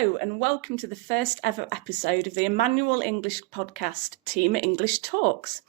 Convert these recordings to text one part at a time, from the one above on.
Hello and welcome to the first ever episode of the Emmanuel English podcast Team English Talks.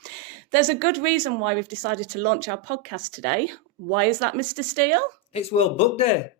There's a good reason why we've decided to launch our podcast today. Why is that, Mr. Steele? It's World Book Day.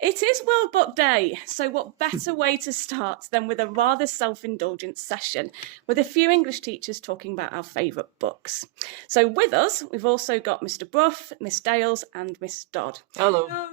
It is World Book Day, so what better way to start than with a rather self-indulgent session with a few English teachers talking about our favourite books. So with us, we've also got Mr. Brough, Miss Dales and Miss Dodd. Hello. Hi.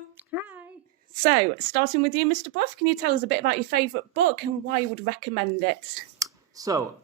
So, starting with you, Mr. Brough, can you tell us a bit about your favourite book and why you would recommend it? So,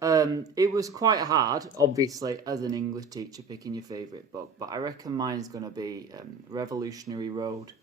it was quite hard, obviously, as an English teacher, picking your favourite book, but I reckon mine's going to be Revolutionary Road.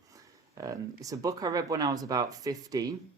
It's a book I read when I was about 15,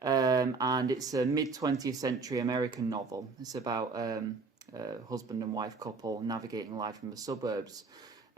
and it's a mid-20th century American novel. It's about a husband and wife couple navigating life in the suburbs.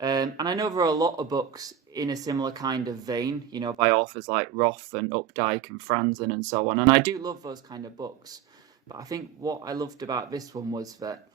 And I know there are a lot of books in a similar kind of vein, you know, by authors like Roth and Updike and Franzen and so on. And I do love those kind of books. But I think what I loved about this one was that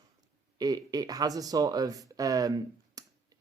it has a sort of,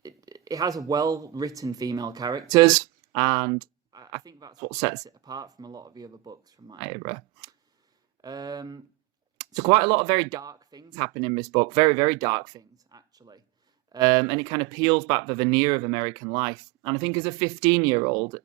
it has well-written female characters. And I think that's what sets it apart from a lot of the other books from my era. So quite a lot of very dark things happen in this book. Very, very dark things, actually. And it kind of peels back the veneer of American life. And I think as a 15-year-old,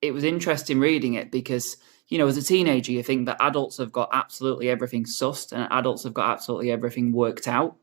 it was interesting reading it because, you know, as a teenager, you think that adults have got absolutely everything sussed and adults have got absolutely everything worked out.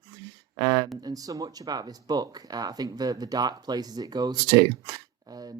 And so much about this book, I think the dark places it goes to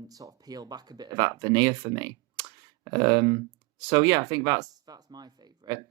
sort of peel back a bit of that veneer for me. So, yeah, I think that's my favourite.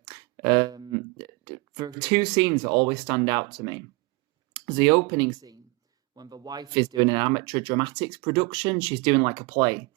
There are two scenes that always stand out to me. The opening scene, when the wife is doing an amateur dramatics production, she's doing like a play,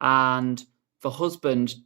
and the husband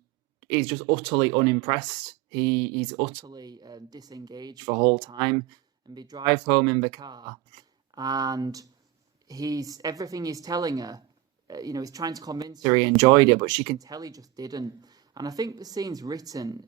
is just utterly unimpressed. He's utterly disengaged the whole time, and they drive home in the car, and everything he's telling her, you know, he's trying to convince her he enjoyed it, but she can tell he just didn't. And I think the scene's written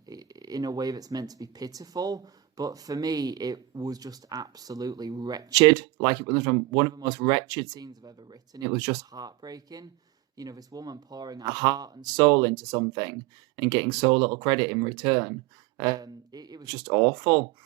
in a way that's meant to be pitiful. But for me, it was just absolutely wretched. Like, it was one of the most wretched scenes I've ever written. It was just heartbreaking. You know, this woman pouring her heart and soul into something and getting so little credit in return. It was just awful.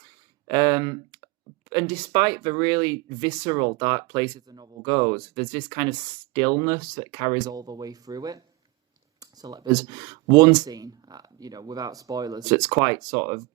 And despite the really visceral, dark places the novel goes, there's this kind of stillness that carries all the way through it. So, like, there's one scene, you know, without spoilers, that's quite sort of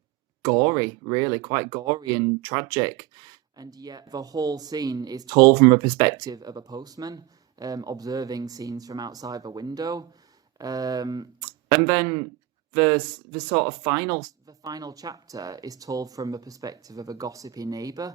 gory, really, quite gory and tragic. And yet the whole scene is told from a perspective of a postman, observing scenes from outside the window. And then the sort of final chapter is told from the perspective of a gossipy neighbour,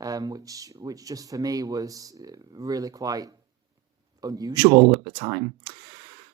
which just for me was really quite unusual at the time.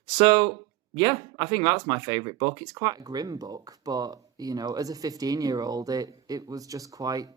So, yeah, I think that's my favourite book. It's quite a grim book, but, you know, as a 15-year-old, it was just quite,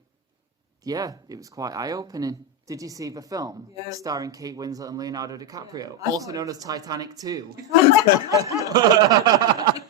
it was quite eye-opening. Did you see the film? Yeah. Starring Kate Winslet and Leonardo DiCaprio, also known as Titanic 2? I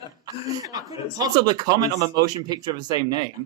couldn't possibly comment on the motion picture of the same name.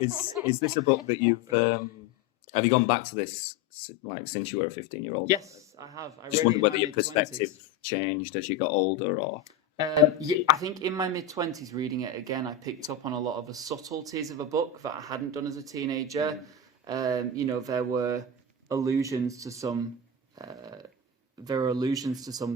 Is this a book that you've... have you gone back to this, like, since you were a 15-year-old? Yes, I have. I just wondered whether your perspective changed as you got older, or... Yeah, I think in my mid-20s reading it again, I picked up on a lot of the subtleties of a book that I hadn't done as a teenager. You know, there were allusions to some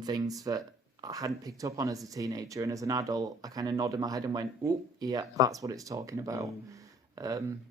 things that I hadn't picked up on as a teenager, and as an adult, I kind of nodded my head and went, "Oh, yeah, that's what it's talking about."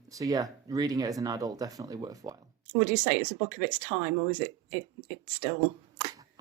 So yeah, reading it as an adult, definitely worthwhile. Would you say it's a book of its time, or is it still...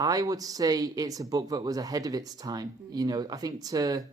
I would say it's a book that was ahead of its time. You know, I think to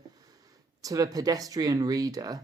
the pedestrian reader,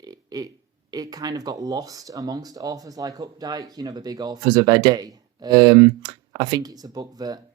it kind of got lost amongst authors like Updike, you know, the big authors of their day. I think it's a book that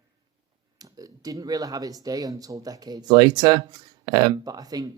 didn't really have its day until decades later. But I think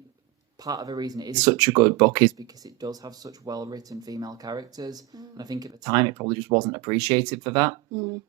part of the reason it is such a good book is because it does have such well-written female characters. And I think at the time it probably just wasn't appreciated for that. Yeah.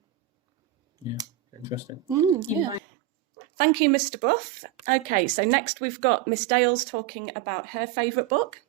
Interesting. Yeah. Thank you, Mr. Brough. Okay, so next we've got Miss Dales talking about her favourite book.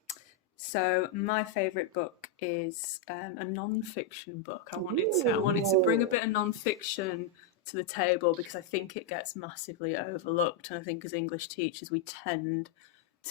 So my favourite book is a non-fiction book. I wanted to bring a bit of non-fiction to the table because I think it gets massively overlooked, and I think as English teachers we tend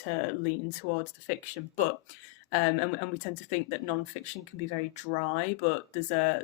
to lean towards the fiction, but and we tend to think that non-fiction can be very dry, but there's a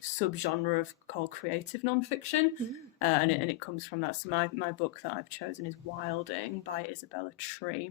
subgenre called creative non-fiction, and it comes from that. So my book that I've chosen is Wilding by Isabella Tree.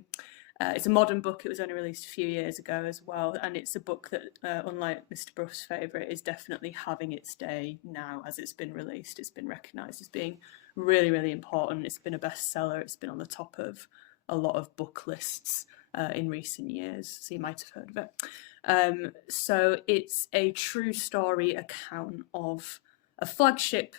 It's a modern book. It was only released a few years ago as well, and it's a book that, unlike Mr. Bruff's favourite, is definitely having its day now as it's been released. It's been recognised as being really, really important. It's been a bestseller. It's been on the top of a lot of book lists in recent years, so you might have heard of it. So it's a true story account of a flagship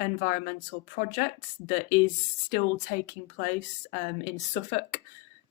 environmental project that is still taking place in Suffolk,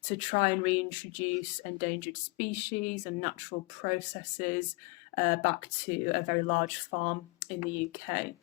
to try and reintroduce endangered species and natural processes back to a very large farm in the UK.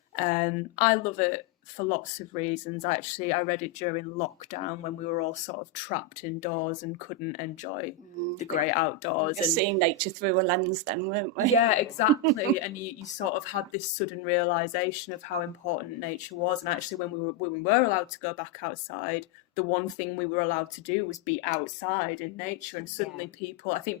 I love it for lots of reasons. I read it during lockdown when we were all sort of trapped indoors and couldn't enjoy the great outdoors. And seeing nature through a lens then, weren't we? Yeah, exactly. And you sort of had this sudden realisation of how important nature was. And actually when we were allowed to go back outside, the one thing we were allowed to do was be outside in nature. And suddenly I think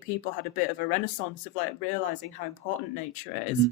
people had a bit of a renaissance of like realising how important nature is.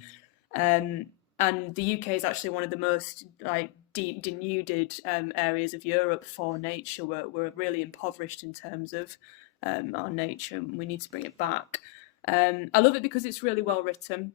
And the UK is actually one of the most like denuded areas of Europe for nature. We're really impoverished in terms of our nature, and we need to bring it back. I love it because it's really well written.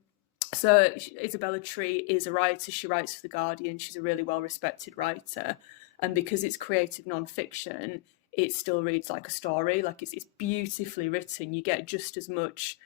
So Isabella Tree is a writer. She writes for The Guardian. She's a really well respected writer. And because it's creative non-fiction, it still reads like a story. Like it's beautifully written. You get just as much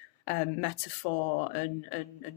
metaphor and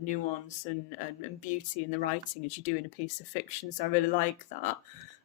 nuance and beauty in the writing as you do in a piece of fiction. So I really like that.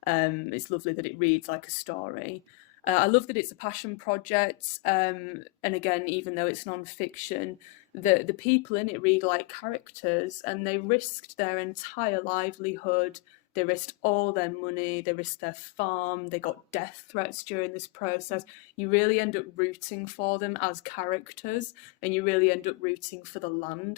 It's lovely that it reads like a story. I love that it's a passion project. And again, even though it's non-fiction, the people in it read like characters, and they risked their entire livelihood. They risked all their money, they risked their farm, they got death threats during this process. You really end up rooting for them as characters, and you really end up rooting for the land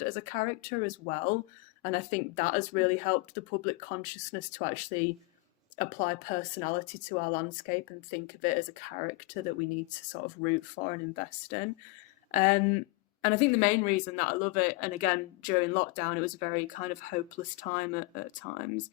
as a character as well. And I think that has really helped the public consciousness to actually apply personality to our landscape and think of it as a character that we need to sort of root for and invest in. And I think the main reason that I love it, and again, during lockdown, it was a very kind of hopeless time at times.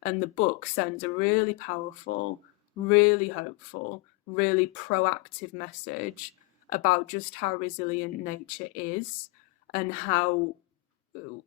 And the book sends a really powerful, really hopeful, really proactive message about just how resilient nature is and how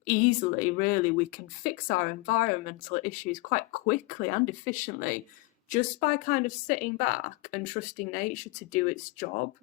easily, really, we can fix our environmental issues quite quickly and efficiently just by kind of sitting back and trusting nature to do its job.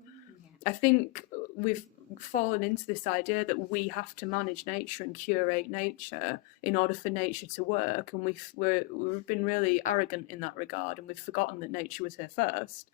I think we've fallen into this idea that we have to manage nature and curate nature in order for nature to work, and we've been really arrogant in that regard, and we've forgotten that nature was here first.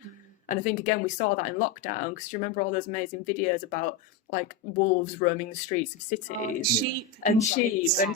And I think again we saw that in lockdown, because do you remember all those amazing videos about like wolves roaming the streets of cities, sheep and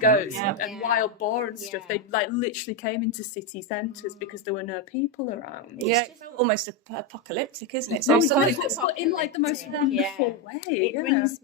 goats and wild boar and stuff? They like literally came into city centres because there were no people around. Yeah, it's almost apocalyptic, isn't it? So but in like the most wonderful way. It brings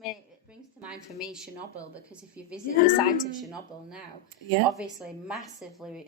to mind for me Chernobyl, because if you visit the site of Chernobyl now, obviously massively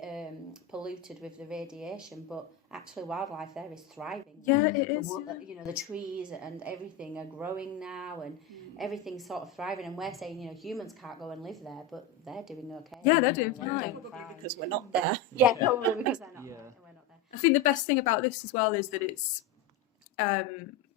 polluted with the radiation, but actually wildlife there is thriving. Yeah, it is. You know, the trees and everything are growing now, and everything's sort of thriving. And we're saying, you know, humans can't go and live there, but they're doing okay. Yeah, they're doing fine. Probably because we're not there. Yeah, probably because they're not there. We're not there. I think the best thing about this as well is that it's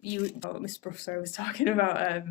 Miss Bruff was talking about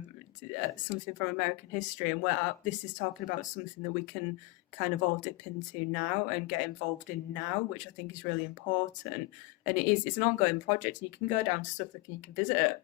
something from American history, and where this is talking about something that we can kind of all dip into now and get involved in now, which I think is really important. And it's an ongoing project, and you can go down to Suffolk and you can visit it.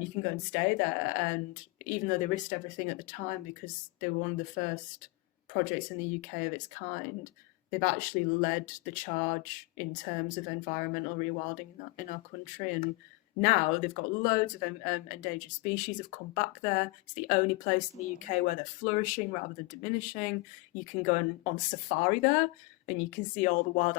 You can go and stay there, and even though they risked everything at the time because they were one of the first projects in the UK of its kind, they've actually led the charge in terms of environmental rewilding in our country. And now they've got loads of endangered species have come back there. It's the only place in the UK where they're flourishing rather than diminishing. You can go on safari there, and you can see all the wild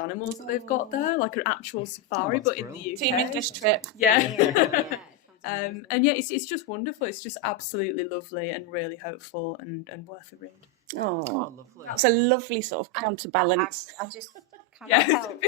animals that they've got there, like an actual safari, but in the UK. Team English trip. Yeah. And yeah, it's just wonderful. It's just absolutely lovely and really hopeful and worth a read. Oh, lovely. that's a lovely sort of counterbalance. I just cannot help.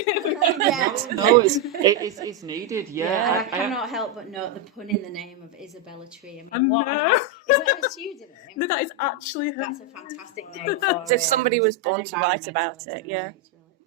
No, it's needed. Yeah, I cannot help but note the pun in the name of Isabella Tree. I I mean, know. is that a pseudonym? No, that is actually her. That's a fantastic name for As if somebody was born an to write about environmentalist it, and yeah. a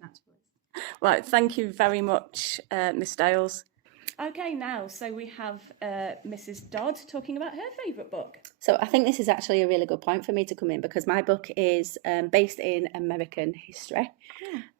naturalist. Right, thank you very much, Miss Dales. Okay, now, so we have Mrs. Dodd talking about her favourite book. So I think this is actually a really good point for me to come in, because my book is based in American history,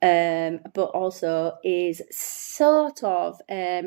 but also is sort of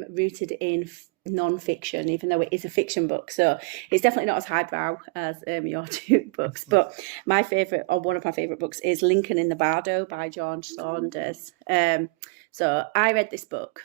rooted in non-fiction, even though it is a fiction book. So it's definitely not as highbrow as your two books. But my favourite, or one of my favourite books, is Lincoln in the Bardo by George Saunders. So I read this book.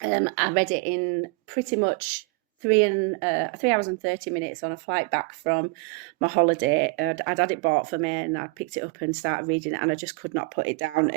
I read it in pretty much 3 hours and 30 minutes on a flight back from my holiday. I'd had it bought for me, and I picked it up and started reading it, and I just could not put it down.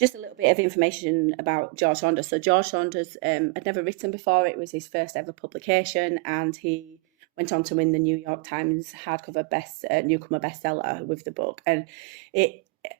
Just a little bit of information about George Saunders. So George Saunders had never written before. It was his first ever publication, and he went on to win the New York Times hardcover newcomer bestseller with the book. And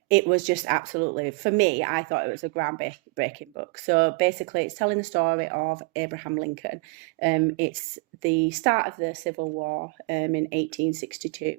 it was just absolutely, for me, I thought it was a groundbreaking book. So basically, it's telling the story of Abraham Lincoln. It's the start of the Civil War in 1862,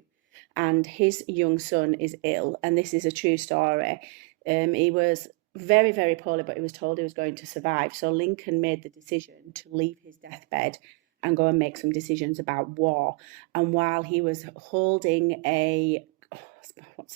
and his young son is ill, and this is a true story. He was very, very poorly, but he was told he was going to survive. So Lincoln made the decision to leave his deathbed and go and make some decisions about war. And while he was holding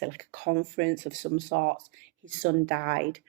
like a conference of some sort, his son died,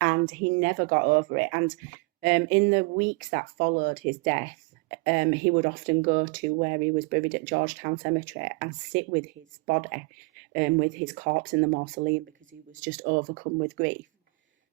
and he never got over it. And in the weeks that followed his death, he would often go to where he was buried at Georgetown Cemetery and sit with his body, with his corpse in the mausoleum, because he was just overcome with grief.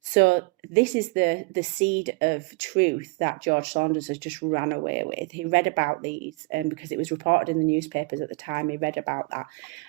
So this is the seed of truth that George Saunders has just ran away with. He read about these because it was reported in the newspapers at the time. He read about that,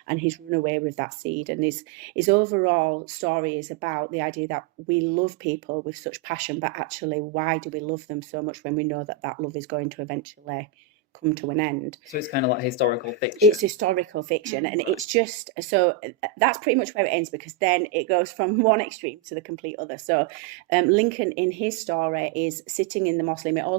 and he's run away with that seed. And his overall story is about the idea that we love people with such passion, but actually, why do we love them so much when we know that that love is going to eventually come to an end? So it's kind of like historical fiction. It's historical fiction, and it's just, so that's pretty much where it ends, because then it goes from one extreme to the complete other. So Lincoln, in his story, is sitting in the mausoleum. It all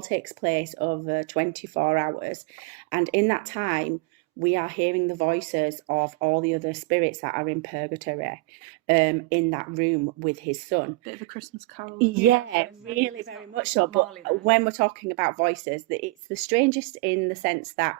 takes place over 24 hours, and in that time we are hearing the voices of all the other spirits that are in purgatory in that room with his son. Bit of a Christmas carol. Yeah, really, very much so. But when we're talking about voices, it's the strangest in the sense that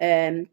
some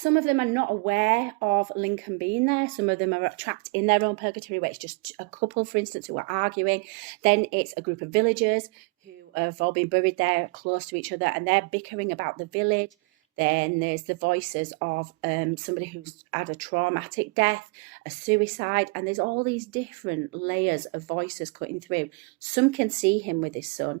of them are not aware of Lincoln being there. Some of them are trapped in their own purgatory, where it's just a couple, for instance, who are arguing. Then it's a group of villagers who have all been buried there close to each other, and they're bickering about the village. Then there's the voices of somebody who's had a traumatic death, a suicide, and there's all these different layers of voices cutting through. Some can see him with his son.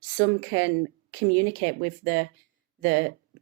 Some can communicate with the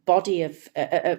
body of,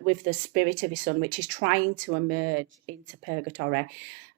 with the spirit of his son, which is trying to emerge into purgatory.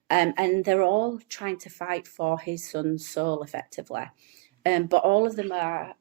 And they're all trying to fight for his son's soul, effectively. But all of them are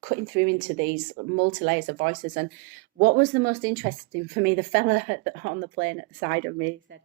cutting through into these multi-layers of voices. And what was the most interesting for me, the fella on the plane at the side of me said,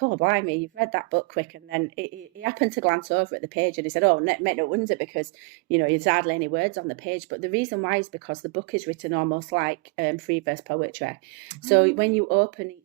"Oh, blimey, you've read that book quick." And then he happened to glance over at the page, and he said, "Oh, make no wonder, because, there's hardly any words on the page." But the reason why is because the book is written almost like free verse poetry. So when you open each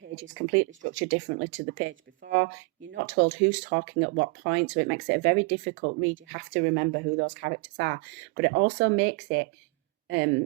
page is completely structured differently to the page before. You're not told who's talking at what point, so it makes it a very difficult read. You have to remember who those characters are. But it also makes it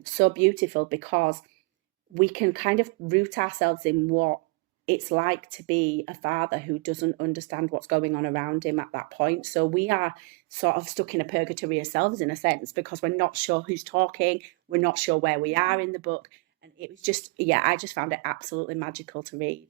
so beautiful, because we can kind of root ourselves in what it's like to be a father who doesn't understand what's going on around him at that point. So we are sort of stuck in a purgatory ourselves, in a sense, because we're not sure who's talking. We're not sure where we are in the book. And it was just, I just found it absolutely magical to read.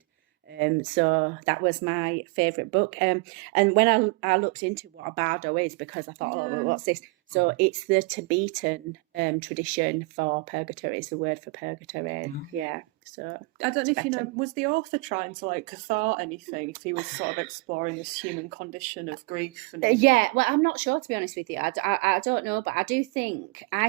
So that was my favourite book. And when I looked into what a bardo is, because I thought, oh, what's this? So it's the Tibetan tradition for purgatory. It's the word for purgatory. Yeah. So I don't know if you know, was the author trying to cathart anything, if he was sort of exploring this human condition of grief? And... yeah, well, I'm not sure, to be honest with you. I don't know, but I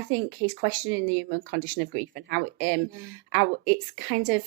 think he's questioning the human condition of grief, and how it's kind of,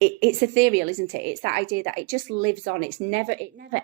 it's ethereal, isn't it? It's that idea that it just lives on. It never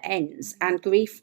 ends, and grief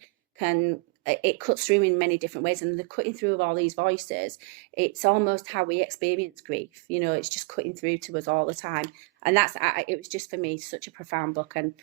it cuts through in many different ways, and the cutting through of all these voices, it's almost how we experience grief. It's just cutting through to us all the time, and it was just for me such a profound book. And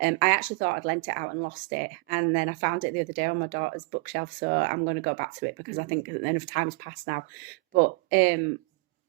I actually thought I'd lent it out and lost it, and then I found it the other day on my daughter's bookshelf, so I'm going to go back to it because I think enough time has passed now. But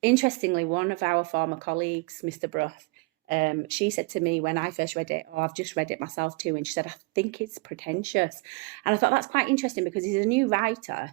interestingly, one of our former colleagues, Mr. Bruff, she said to me when I first read it, I've just read it myself too, and she said, I think it's pretentious. And I thought that's quite interesting because he's a new writer,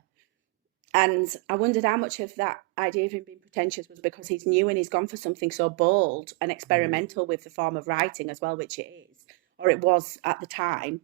and I wondered how much of that idea of him being pretentious was because he's new and he's gone for something so bold and experimental with the form of writing as well, which it is, or it was at the time.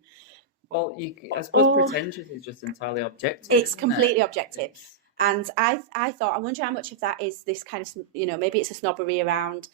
Well, I suppose pretentious is just entirely objective. It's completely objective. And I thought, I wonder how much of that is this kind of, maybe it's a snobbery around,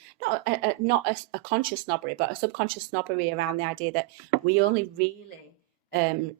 not a conscious snobbery, but a subconscious snobbery around the idea that we only really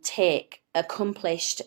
take accomplished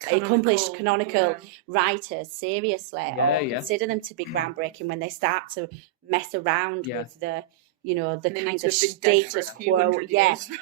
canonical writers seriously, or consider them to be groundbreaking when they start to mess around with the kind of status quo.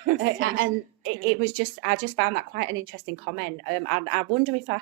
And it was just, I just found that quite an interesting comment. And I wonder if I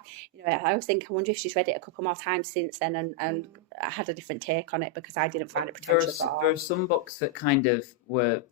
always think, I wonder if she's read it a couple more times since then and I had a different take on it, because I didn't find it pretentious at all. There are some books that kind of were,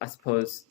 I suppose,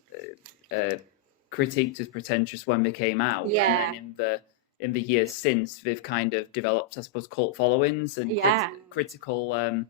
critiqued as pretentious when they came out. Yeah. And then in the years since, they've kind of developed, I suppose, cult followings and critical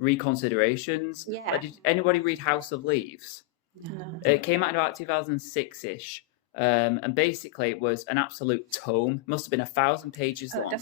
reconsiderations. Did anybody read House of Leaves? No. It came out in about 2006-ish, and basically it was an absolute tome. It must have been 1,000 pages long,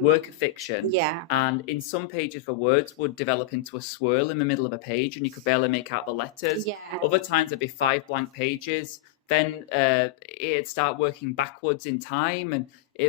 work of fiction. And in some pages the words would develop into a swirl in the middle of a page and you could barely make out the letters. Other times there'd be 5 blank pages. Then it'd start working backwards in time, and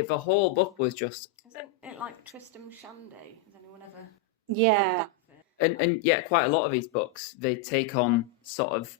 the whole book was just... Isn't it like Tristram Shandy? Has anyone ever... Yeah. And quite a lot of these books, they take on sort of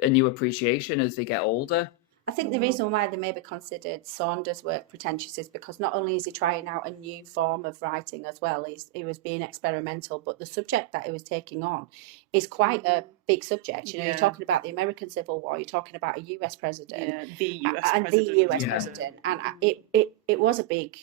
a new appreciation as they get older. I think the reason why they may be considered Saunders' work pretentious is because not only is he trying out a new form of writing as well, he was being experimental, but the subject that he was taking on is quite a big subject. You're talking about the American Civil War, you're talking about a US president, the US and president. the US president, and it was a big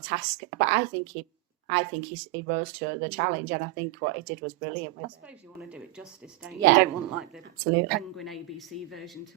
task. But I think he rose to the challenge, and I think what he did was brilliant. I suppose you want to do it justice, don't you? Yeah. You don't want like the Absolutely. Penguin ABC version to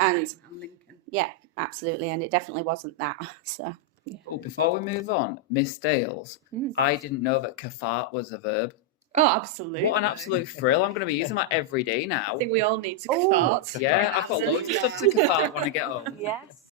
and Lincoln. Yeah, absolutely, and it definitely wasn't that. So. Yeah. Oh, before we move on, Miss Dales, I didn't know that cafart was a verb. Oh, absolutely. What an absolute thrill. I'm going to be using that every day now. I think we all need to cafart. Yeah, I've got loads of stuff to cafart when I get home. Yes.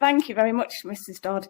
Thank you very much, Mrs. Dodd.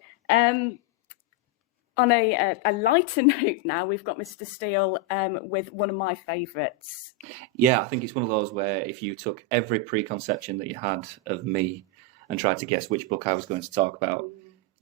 On a lighter note now, we've got Mr. Steele with one of my favourites. Yeah, I think it's one of those where if you took every preconception that you had of me and tried to guess which book I was going to talk about,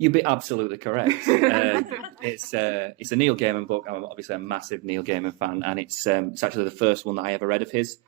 you'd be absolutely correct. It's a Neil Gaiman book. I'm obviously a massive Neil Gaiman fan, and it's actually the first one that I ever read of his,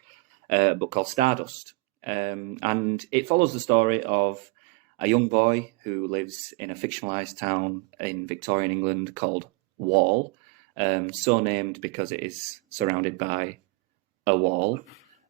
a book called Stardust. And it follows the story of a young boy who lives in a fictionalized town in Victorian England called Wall, so named because it is surrounded by a wall.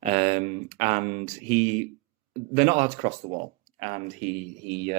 And they're not allowed to cross the wall, and he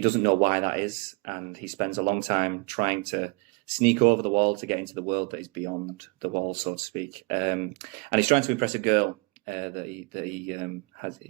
doesn't know why that is, and he spends a long time trying to sneak over the wall to get into the world that is beyond the wall, so to speak. And he's trying to impress a girl that he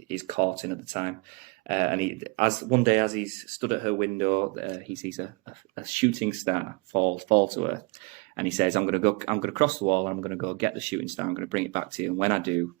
is caught in at the time. And one day as he's stood at her window, he sees a shooting star fall to earth, and he says, "I'm going to cross the wall, and I'm going to go get the shooting star. I'm going to bring it back to you, and when I do,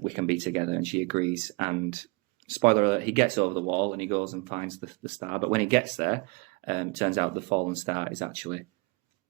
we can be together." And she agrees. And spoiler alert, he gets over the wall and he goes and finds the star. But when he gets there, turns out the fallen star is actually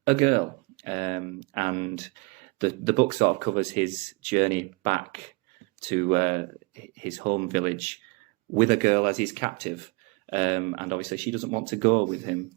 a girl. And the book sort of covers his journey back to his home village with a girl as his captive, and obviously she doesn't want to go with him.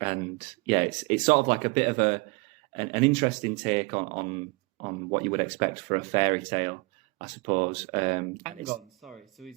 And yeah, it's sort of like a bit of an interesting take on what you would expect for a fairy tale. I suppose. Hang on, sorry. So he's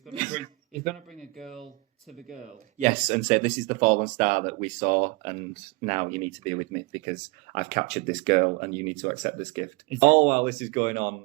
gonna bring a girl to the girl. Yes, and say, this is the fallen star that we saw, and now you need to be with me because I've captured this girl and you need to accept this gift. All while this is going on,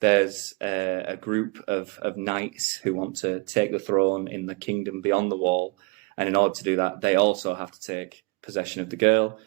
there's a group of knights who want to take the throne in the kingdom beyond the wall. And in order to do that, they also have to take possession of the girl.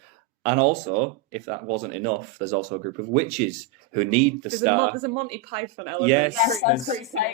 And also, if that wasn't enough, there's also a group of witches who need the star. There's a Monty Python element. Yes,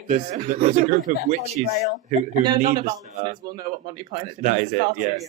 there's a group of witches who No, need none the of our star. listeners will know what Monty Python is. That is it, Far too yeah.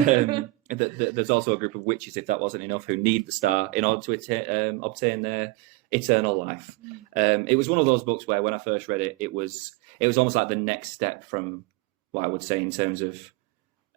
young, but- There's also a group of witches, if that wasn't enough, who need the star in order to obtain their eternal life. It was one of those books where, when I first read it, it was almost like the next step from what I would say in terms of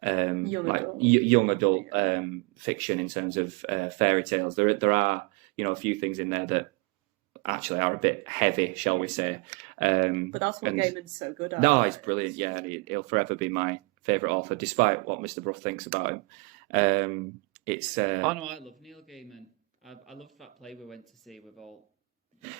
young adult fiction, in terms of fairy tales. There are a few things in there that actually are a bit heavy, shall we say. But that's what Gaiman's so good at. No, he's brilliant. Yeah, and he'll forever be my favourite author, despite what Mr. Bruff thinks about him. It's. Oh no, I love Neil Gaiman. I loved that play we went to see with all.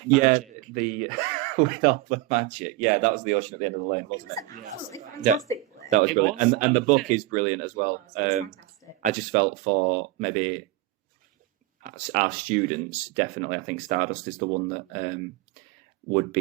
Magic. The with all the magic. Yeah, that was The Ocean at the End of the Lane, wasn't it? Absolutely Yeah. fantastic. That was It brilliant, was. and the book is brilliant as well. It was fantastic. I just felt for maybe our students, definitely, I think Stardust is the one that would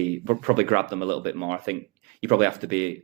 probably grab them a little bit more. I think you probably have to be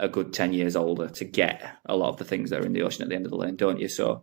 a good 10 years older to get a lot of the things that are in The Ocean at the End of the Lane, don't you? So,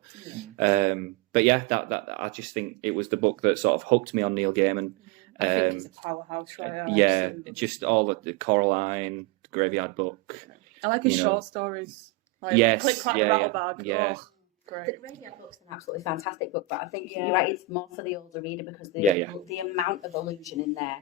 but yeah, that I just think it was the book that sort of hooked me on Neil Gaiman. I think it's a powerhouse, right? Yeah, just all the Coraline, the Graveyard Book. I like his you know. short stories. Like Yes, Click, Clack, yeah, Rattle yeah, Bag. yeah. Oh, great. The Graveyard Book's an absolutely fantastic book, but I think Yeah. you're right, it's more for the older reader because the amount of illusion in there,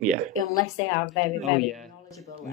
Yeah, unless they are very, Oh, very yeah. knowledgeable.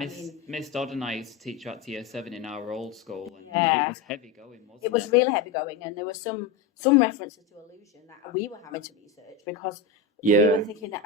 Miss Dodd and I used to teach at Year 7 in our old school, and Yeah. it was heavy going, wasn't it? It was really heavy going, and there were some references to illusion that we were having to research because we were thinking that,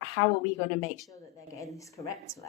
how are we going to make sure that they're getting this correctly?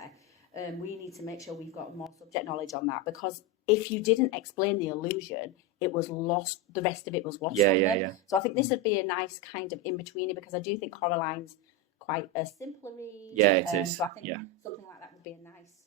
We need to make sure we've got more subject knowledge on that, because if you didn't explain the illusion, it was lost. The rest of it was lost. Yeah, on yeah, them. yeah. So I think this would be a nice kind of in betweener, because I do think Coraline's quite a simpler read. Yeah, it is. So I think Yeah. something like that would be a nice.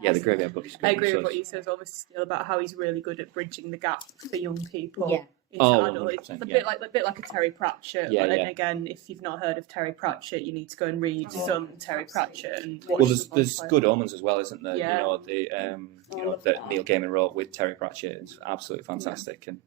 Yeah, the Graveyard Book is good. I agree So with what it's- you said, obviously, still about how he's really good at bridging the gap for young people. Yeah. Into Oh, adult. It's 100%, a yeah. bit like a Terry Pratchett. Yeah, and yeah. again, if you've not heard of Terry Pratchett, you need to go and read some Terry Pratchett and watch. Well, some there's Monty Good Python. Omens as well, isn't there? Yeah. That Neil Gaiman wrote with Terry Pratchett. It's absolutely fantastic, and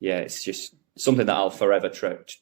yeah, it's just something that I'll forever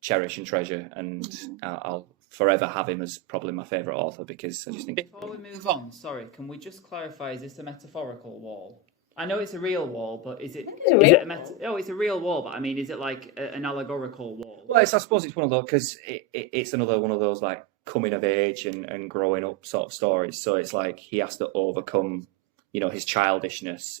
cherish and treasure, and I'll forever have him as probably my favourite author, because I just think. Before we move on, sorry, can we just clarify, is this a metaphorical wall? I know it's a real wall, but is it? It's a real wall, but I mean, is it like an allegorical wall? Well, I suppose it's one of those, because it's another one of those like coming of age and growing up sort of stories. So it's like he has to overcome, his childishness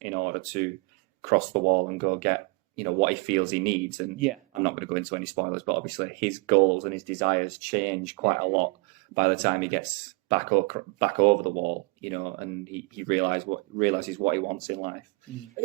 in order to cross the wall and go get, what he feels he needs. And Yeah. I'm not going to go into any spoilers, but obviously his goals and his desires change quite a lot by the time he gets back over the wall, and he realizes what he wants in life.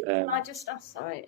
Can I just ask, sorry,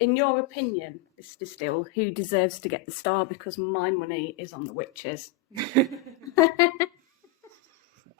in your opinion, Mr. Still, who deserves to get the star? Because my money is on the witches.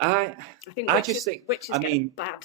I think I witches, just think- witches I get mean- a bad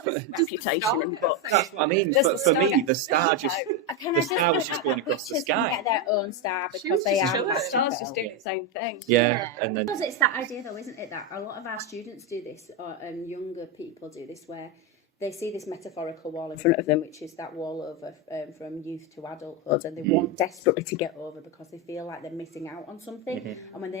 reputation in books. That's what I mean. For me, the star star was just going across the Witches can sky. get their own star She because was they just are chilling. magical. Stars just doing its own thing. Yeah, and then Because it's that idea, though, isn't it, that a lot of our students do this, or younger people do this, where they see this metaphorical wall in front of them, which is that wall over from youth to adulthood, and they want desperately to get over because they feel like they're missing out on something. And when they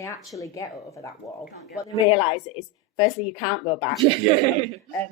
actually get over that wall, what they realise is, firstly, you can't go back. Yeah.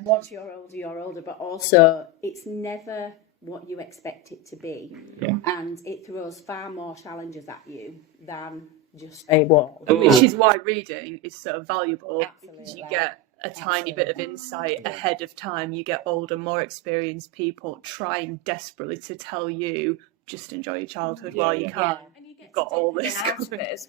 Once you're older, but also it's never what you expect it to be. Yeah. And it throws far more challenges at you than just a wall. Which is why reading is so valuable, because you Absolutely. get a tiny bit of insight ahead of time. You get older, more experienced people trying desperately to tell you, just enjoy your childhood while you can. And you get Got to all dip in this and out of going. it as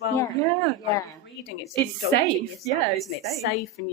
well. Yeah. Like Yeah. with reading, it's It's indulging safe, yourself, yeah, isn't it? it's It's safe. safe, and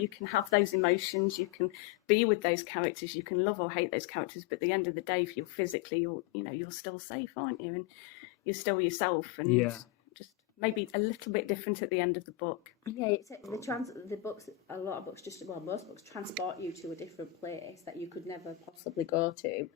you can have those emotions. You can be with those characters. You can love or hate those characters. But at the end of the day, if you're physically, you're still safe, aren't you? And you're still yourself. And Yeah. just maybe a little bit different at the end of the book. Yeah, the books, a lot of books, most books transport you to a different place that you could never possibly go to,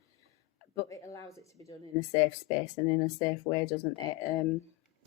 but it allows it to be done in a safe space and in a safe way, doesn't it?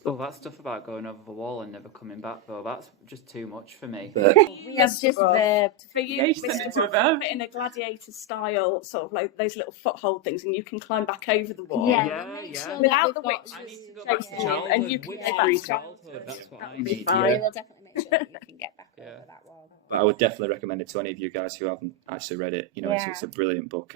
Oh, that stuff about going over the wall and never coming back, though, that's just too much for me. But We have just verbed. For you, Mr. Buff, in a gladiator style, sort of like those little foothold things, and you can climb back over the wall. Without the witches I need to go back to chasing you, childhood. and you can go back Free to childhood, that's what I need. We will definitely make sure that you can get back over that wall. But I would definitely recommend it to any of you guys who haven't actually read it. You know, Yeah. it's a brilliant book,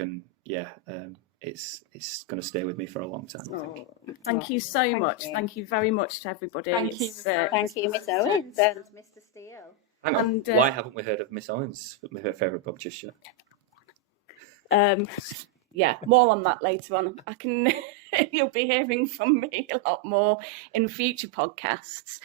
and it's going to stay with me for a long time, I think. Thank you so much. you. Thank you very much to everybody. Thank you, It's, Thank you, Miss Owens and Mr. Steele. Hang on, And, why haven't we heard of Miss Owens, her favourite book just yet? Yeah, more on that later on. You'll be hearing from me a lot more in future podcasts.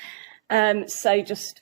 So just,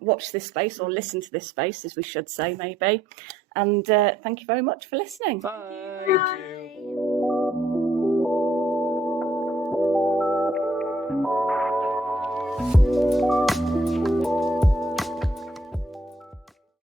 watch this space, or listen to this space, as we should say, maybe. And thank you very much for listening. Bye. Thank you.